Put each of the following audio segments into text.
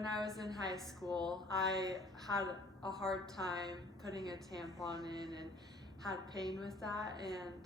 when I was in high school, I had a hard time putting a tampon in and had pain with that. And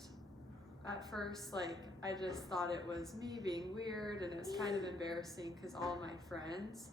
at first, like, I just thought it was me being weird, and it was kind of embarrassing because all my friends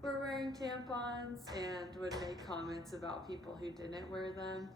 were wearing tampons and would make comments about people who didn't wear them.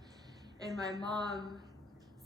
And my mom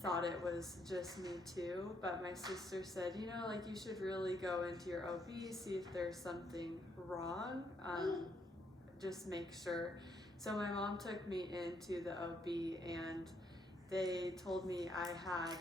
thought it was just me too, but my sister said, you know, like, you should really go into your OB, see if there's something wrong, just make sure. So my mom took me into the OB, and they told me I had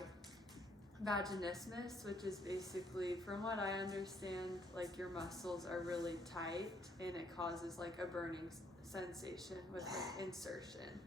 vaginismus, which is basically, from what I understand, like, your muscles are really tight and it causes like a burning sensation with like insertion.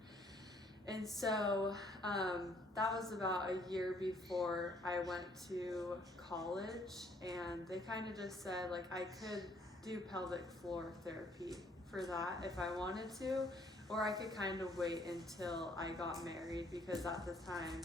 And so that was about a year before I went to college, and they kind of just said, like, I could do pelvic floor therapy for that if I wanted to, or I could kind of wait until I got married, because at the time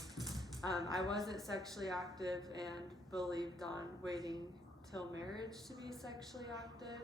I wasn't sexually active and believed on waiting till marriage to be sexually active.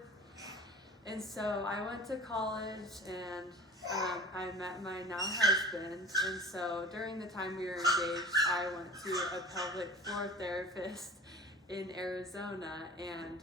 And so I went to college, and I met my now husband. And so during the time we were engaged, I went to a pelvic floor therapist in Arizona, and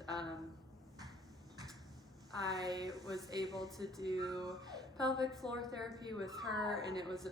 I was able to do pelvic floor therapy with her, and it was a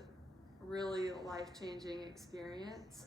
really life-changing experience.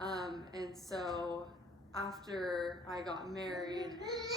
And so after I got married,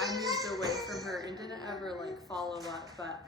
I moved away from her and didn't ever like follow up, but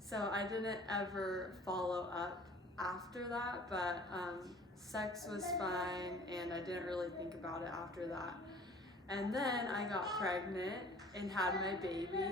so I didn't ever follow up after that, but sex was fine, and I didn't really think about it after that. And then I got pregnant and had my baby,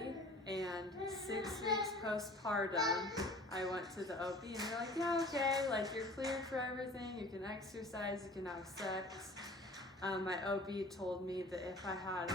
and 6 weeks postpartum, I went to the OB, and they're like, yeah, okay, like, you're cleared for everything, you can exercise, you can have sex. My OB told me that if I had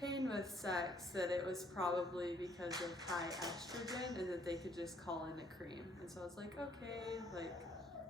pain with sex, that it was probably because of high estrogen, and that they could just call in a cream. And so I was like, okay, like,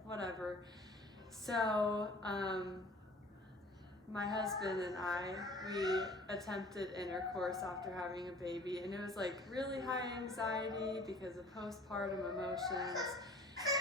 whatever. So my husband and I, we attempted intercourse after having a baby, and it was like really high anxiety because of postpartum emotions,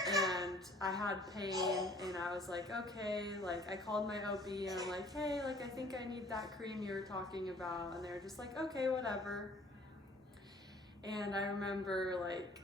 and I had pain, and I was like, okay, like, I called my OB, and I'm like, hey, like, I think I need that cream you were talking about, and they were just like, okay, whatever. And I remember like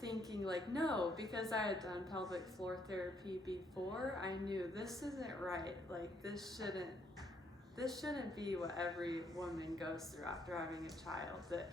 thinking, like, no, because I had done pelvic floor therapy before, I knew this isn't right. Like, this shouldn't be what every woman goes through after having a child. That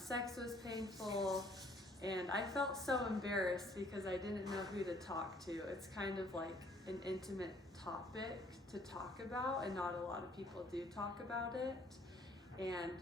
sex was painful, and I felt so embarrassed because I didn't know who to talk to. It's kind of like an intimate topic to talk about, and not a lot of people do talk about it. And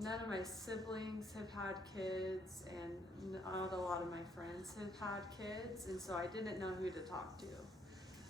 none of my siblings have had kids, and not a lot of my friends have had kids, and so I didn't know who to talk to.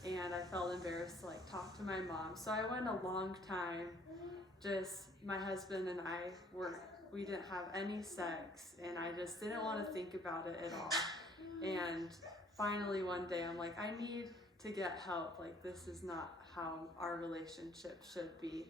And I felt embarrassed to like talk to my mom. So I went a long time, just my husband and I we didn't have any sex, and I just didn't want to think about it at all. And finally one day I'm like, I need to get help. Like, this is not how our relationship should be.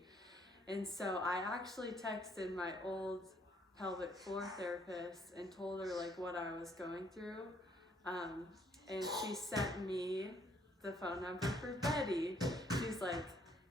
And so I actually texted my old pelvic floor therapist and told her like what I was going through. And she sent me the phone number for Betty. She's like,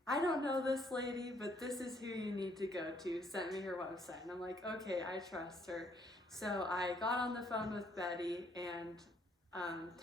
I don't know this lady, but this is who you need to go to. Sent me her website. And I'm like, okay, I trust her. So I got on the phone with Betty and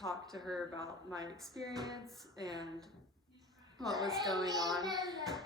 talked to her about my experience and what was going on.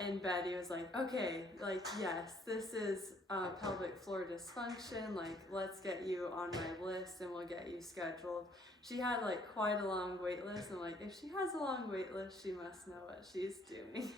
And Betty was like, okay, like, yes, this is pelvic floor dysfunction, like, let's get you on my list and we'll get you scheduled. She had like quite a long wait list, and like, if she has a long wait list, she must know what she's doing.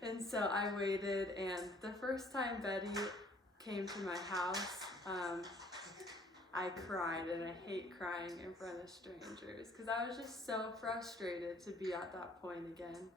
And so I waited, and the first time Betty came to my house, I cried, and I hate crying in front of strangers because I was just so frustrated to be at that point again.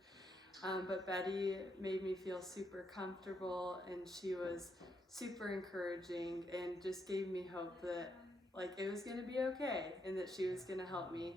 But Betty made me feel super comfortable, and she was super encouraging and just gave me hope that like it was going to be okay and that she was going to help me.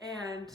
And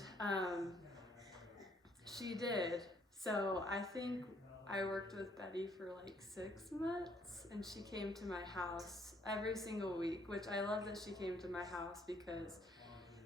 she did. So I think I worked with Betty for like 6 months, and she came to my house every single week, which I love that she came to my house because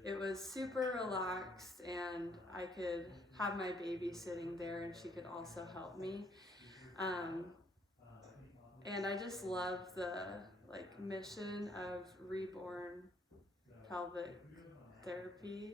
it was super relaxed and I could have my baby sitting there and she could also help me. And I just love the like mission of reborn pelvic therapy,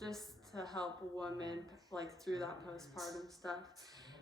just to help women like through that postpartum stuff.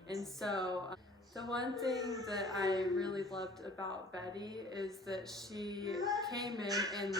And so the one thing that I really loved about Betty is that she came in and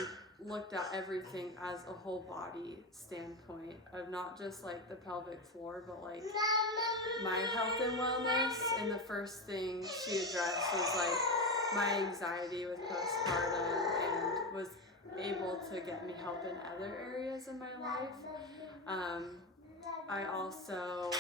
looked at everything as a whole body standpoint of not just like the pelvic floor, but like my health and wellness. And the first thing she addressed was like my anxiety with postpartum, and was able to get me help in other areas in my life. I also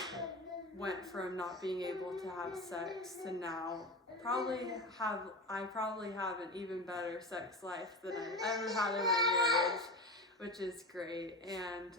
went from not being able to have sex to now I probably have an even better sex life than I've ever had in my marriage, which is great. And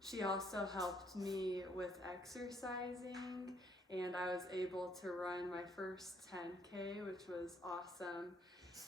she also helped me with exercising, and I was able to run my first 10K, which was awesome.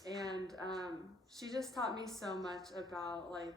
And she just taught me so much about like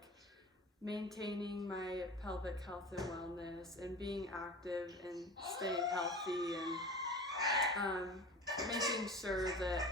maintaining my pelvic health and wellness and being active and staying healthy, and making sure that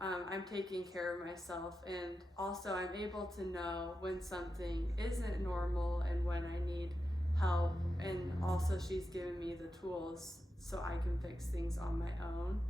I'm taking care of myself, and also I'm able to know when something isn't normal and when I need help. And also she's given me the tools so I can fix things on my own.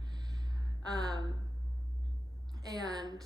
And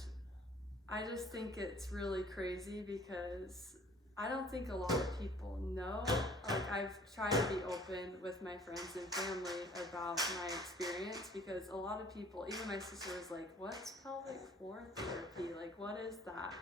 I just think it's really crazy because I don't think a lot of people know. Like, I've tried to be open with my friends and family about my experience, because a lot of people, even my sister, was like, what's pelvic floor therapy? Like, what is that?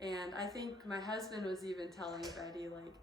And I think my husband was even telling Betty, like,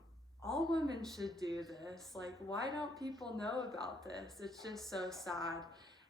all women should do this. Like, why don't people know about this? It's just so sad.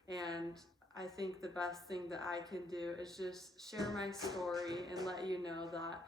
And I think the best thing that I can do is just share my story and let you know that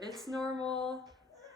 it's normal.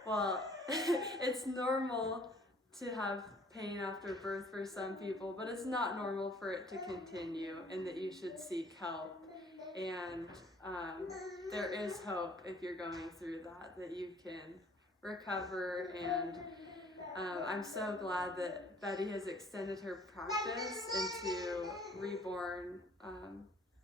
Well, it's normal to have pain after birth for some people, but it's not normal for it to continue, and that you should seek help. And there is hope if you're going through that you can recover. And I'm so glad that Betty has extended her practice into reborn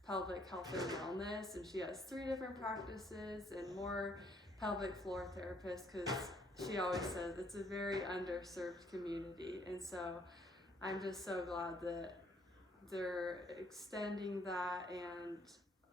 pelvic health and wellness, and she has 3 different practices and more pelvic floor therapists, because she always says it's a very underserved community. And so I'm just so glad that they're extending that and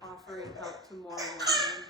offering help to more women.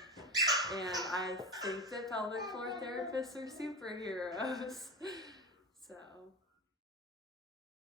And I think that pelvic floor therapists are superheroes. So